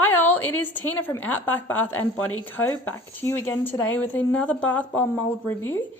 Hi all, it is Tina from Outback Bath and Body Co. back to you again today with another Bath Bomb Mould review.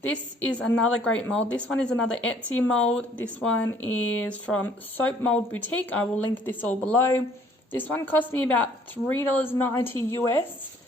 This is another great mould. This one is another Etsy mould. This one is from Soap Mould Boutique. I will link this all below. This one cost me about $3.90 US.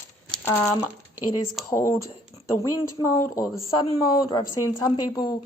It is called the Wind Mould or the Sun Mould, or I've seen some people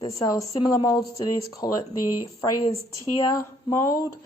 that sell similar moulds to this call it the Freya's Tear mould.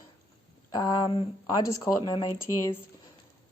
I just call it Mermaid Tears.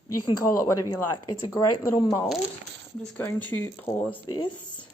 You can call it whatever you like. It's a great little mould. I'm just going to pause this.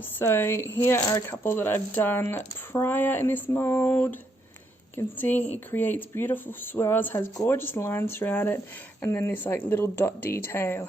So here are a couple that I've done prior in this mould. You can see it creates beautiful swirls, has gorgeous lines throughout it, and then this like little dot detail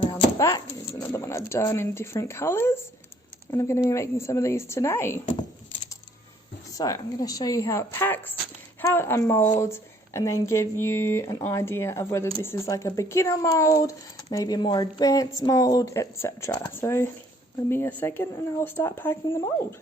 around the back. Here's another one I've done in different colours, and I'm going to be making some of these today. So I'm going to show you how it packs, how it unmolds, and then give you an idea of whether this is like a beginner mould, maybe a more advanced mould, etc. So give me a second and I'll start packing the mould.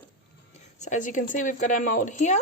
So as you can see, we've got our mould here.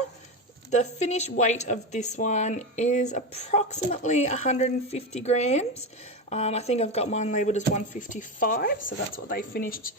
The finished weight of this one is approximately 150 grams. I think I've got mine labelled as 155, so that's what they finished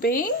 being.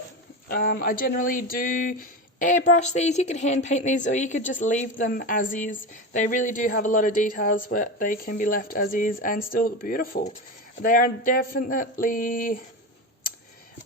I generally do airbrush these. You could hand paint these or you could just leave them as is. They really do have a lot of details where they can be left as is and still look beautiful. They are definitely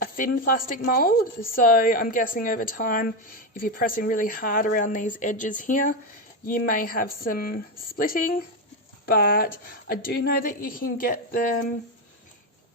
a thin plastic mould, so I'm guessing over time if you're pressing really hard around these edges here you may have some splitting, but I do know that you can get them,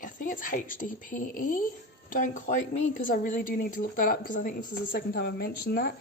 I think it's HDPE. Don't quote me because I really do need to look that up because I think this is the second time I've mentioned that.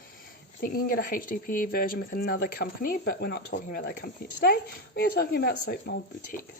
I think you can get a HDPE version with another company, but we're not talking about that company today. We are talking about Soap Mould Boutique.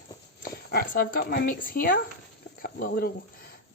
Alright, so I've got my mix here. Got a couple of little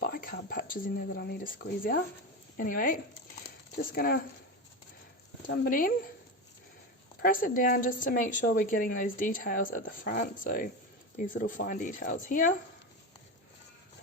bicarb patches in there that I need to squeeze out. Anyway, just going to dump it in. Press it down just to make sure we're getting those details at the front. So these little fine details here.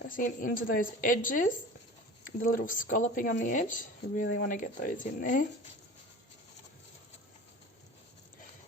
Pressing it into those edges, the little scalloping on the edge, you really want to get those in there.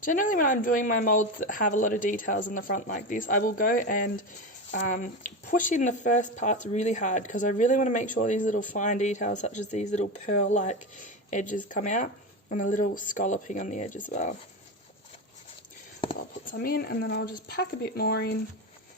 Generally when I'm doing my moulds that have a lot of details in the front like this, I will go and push in the first parts really hard because I really want to make sure these little fine details such as these little pearl-like edges come out and a little scalloping on the edge as well. So I'll put some in and then I'll just pack a bit more in.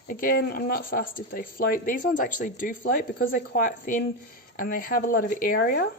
Again, I'm not fussed if they float. These ones actually do float because they're quite thin and they have a lot of area.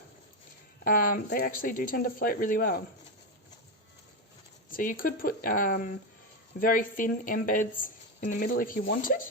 They actually do tend to float really well. So you could put very thin embeds in the middle if you wanted.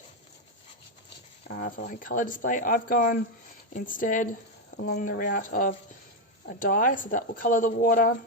For like colour display, I've gone instead along the route of a dye, so that will colour the water.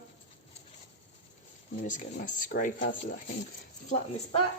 Let me just get my scraper so that I can flatten this back.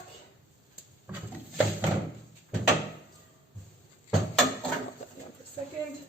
Second.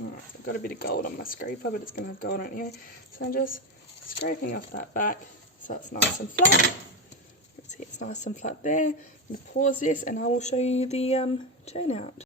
Alright, so I've got a bit of gold on my scraper, but it's going to have gold on it anyway. So I'm just scraping off that back so it's nice and flat. You can see it's nice and flat there. I'm going to pause this and I will show you the turnout.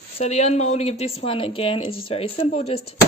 So the unmoulding of this one again is just very simple. Just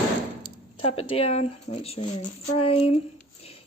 tap it down, make sure you're in frame.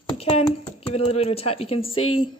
You can give it a little bit of a tap. You can see,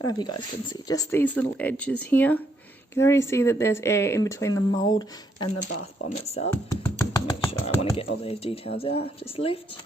I don't know if you guys can see, just these little edges here. You can already see that there's air in between the mould and the bath bomb itself. Make sure I want to get all those details out. Just lift,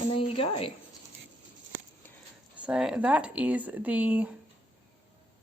and there you go. So that is the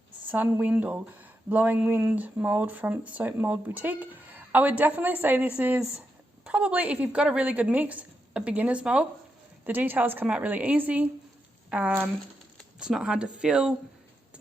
Sun Wind or Blowing Wind mould from Soap Mould Boutique. I would definitely say this is probably, if you've got a really good mix, a beginner's mould. The details come out really easy. It's not hard to fill.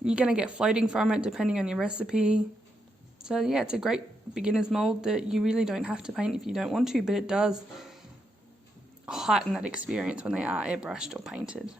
You're going to get floating from it depending on your recipe. So yeah, it's a great beginner's mould that you really don't have to paint if you don't want to, but it does heighten that experience when they are airbrushed or painted.